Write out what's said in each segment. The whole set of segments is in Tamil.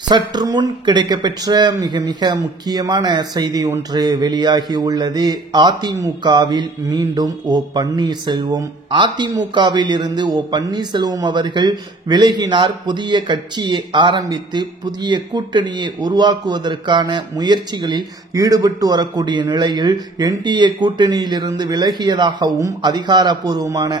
சற்று முன் கிடைக்கப்பெற்ற மிக மிக முக்கியமான செய்தி ஒன்று வெளியாகி உள்ளது. அதிமுகவில் மீண்டும் பன்னீர்செல்வம் அதிமுகவில் இருந்து பன்னீர்செல்வம் அவர்கள் விலகினார். புதிய கட்சியை ஆரம்பித்து புதிய கூட்டணியை உருவாக்குவதற்கான முயற்சிகளில் ஈடுபட்டு வரக்கூடிய நிலையில் என்டிஏ கூட்டணியிலிருந்து விலகியதாகவும் அதிகாரப்பூர்வமான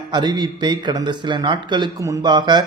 அறிவிப்பை கடந்த சில நாட்களுக்கு முன்பாக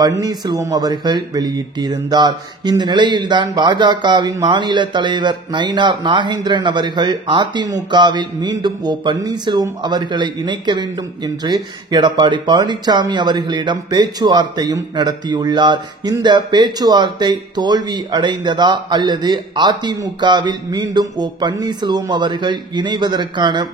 பன்னீர்செல்வம் அவர்கள் வெளியிட்டிருந்தார். இந்த நிலையில்தான் பாஜகவின் மாநில தலைவர் நயினார் நாகேந்திரன் அவர்கள் அதிமுகவில் மீண்டும் பன்னீர்செல்வம் அவர்களை இணைக்க வேண்டும் என்று எடப்பாடி பழனிசாமி அவர்களிடம் பேச்சுவார்த்தையும் நடத்தியுள்ளார். இந்த பேச்சுவார்த்தை தோல்வி அடைந்ததா அல்லது அதிமுகவில் மீண்டும் பன்னீர்செல்வம் அவர்கள் இணைவதற்கான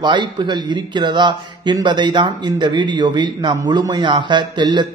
வாய்ப்புகள் இருக்கிறதா என்பதை தான் இந்த வீடியோவில் நாம் முழுமையாக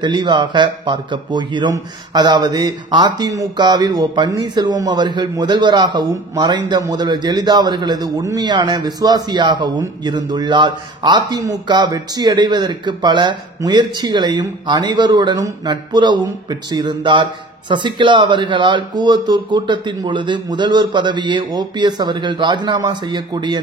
தெளிவாக பார்க்க போகிறோம். அதாவது அதிமுகவில் பன்னீர்செல்வம் அவர்கள் முதல்வராகவும் மறைந்த முதல்வர் ஜெயலலிதா அவர்களது உண்மையான விசுவாசியாகவும் இருந்துள்ளார். அதிமுக வெற்றியடைவதற்கு பல முயற்சிகளையும் அனைவருடனும் நட்புறவும் பெற்றிருந்தார். சசிகலா அவர்களால் கூவத்தூர் கூட்டத்தின் பொழுது முதல்வர் பதவியை OPS அவர்கள் ராஜினாமா செய்யக்கூடிய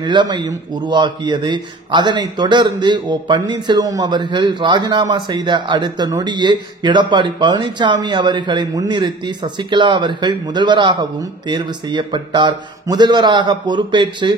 நிலைமையும் உருவாகியது. அதனைத் தொடர்ந்து பன்னீர்செல்வம் அவர்கள் ராஜினாமா செய்த அடுத்த நொடியே எடப்பாடி பழனிசாமி அவர்களை முன்னிறுத்தி சசிகலா அவர்கள் முதல்வராகவும் தேர்வு செய்யப்பட்டார். முதல்வராக பொறுப்பேற்று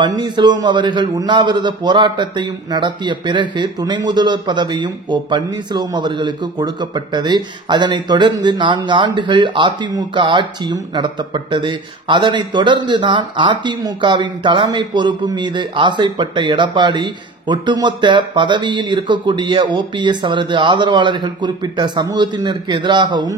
பன்னீர்செல்வம் அவர்கள் உண்ணாவிரத போராட்டத்தையும் நடத்திய பிறகு துணை முதல்வர் பதவியும் பன்னீர்செல்வம் அவர்களுக்கு கொடுக்கப்பட்டது. அதனைத் தொடர்ந்து 4 ஆண்டுகள் அதிமுக ஆட்சியும் நடத்தப்பட்டது. அதனைத் தொடர்ந்துதான் அதிமுகவின் தலைமை பொறுப்பு மீது ஆசைப்பட்ட எடப்பாடி ஒட்டுமொத்த பதவியில் இருக்கக்கூடிய OPS அவரது ஆதரவாளர்கள் குறிப்பிட்ட சமூகத்தினருக்கு எதிராகவும்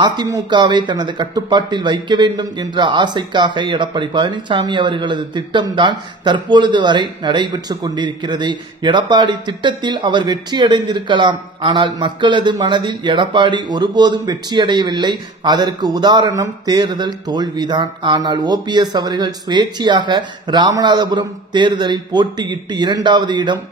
அதிமுகவை தனது கட்டுப்பாட்டில் வைக்க வேண்டும் என்ற ஆசைக்காக எடப்பாடி பழனிசாமி அவர்களது திட்டம்தான் தற்பொழுது வரை நடைபெற்றுக் கொண்டிருக்கிறது. எடப்பாடி திட்டத்தில் அவர் வெற்றியடைந்திருக்கலாம், ஆனால் மக்களது மனதில் எடப்பாடி ஒருபோதும் வெற்றியடையவில்லை. அதற்கு உதாரணம் தேர்தல் தோல்விதான். ஆனால் OPS அவர்கள் சுயேட்சையாக ராமநாதபுரம் தேர்தலில் போட்டியிட்டு 2வது இடம்,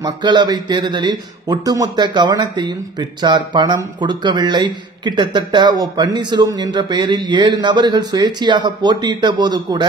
மக்களவை தேர்தலில் ஒட்டுமொத்த கவனத்தையும் பெற்றார். பணம் கொடுக்கவில்லை. கிட்டத்தட்ட பன்னீர்செல்வம் என்ற பெயரில் 7 நபர்கள் சுயேட்சையாக போட்டியிட்ட போது கூட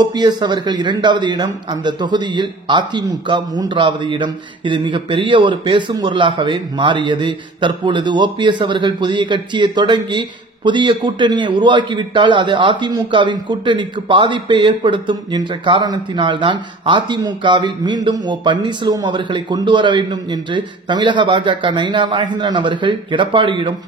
OPS அவர்கள் 2வது இடம், அந்த தொகுதியில் அதிமுக 3வது இடம். இது மிகப்பெரிய ஒரு பேசும் பொருளாகவே மாறியது. தற்பொழுது OPS அவர்கள் புதிய கட்சியை தொடங்கி புதிய கூட்டணியை உருவாக்கிவிட்டால் அது அதிமுகவின் கூட்டணிக்கு பாதிப்பை ஏற்படுத்தும் என்ற காரணத்தினால்தான் அதிமுகவில் மீண்டும் பன்னீர்செல்வம் அவர்களை கொண்டு வர வேண்டும் என்று தமிழக பாஜக நயினார் நாகேந்திரன் அவர்கள் எடப்பாடியிடம்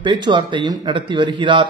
பேச்சுவார்த்தையும் நடத்தி வருகிறார்.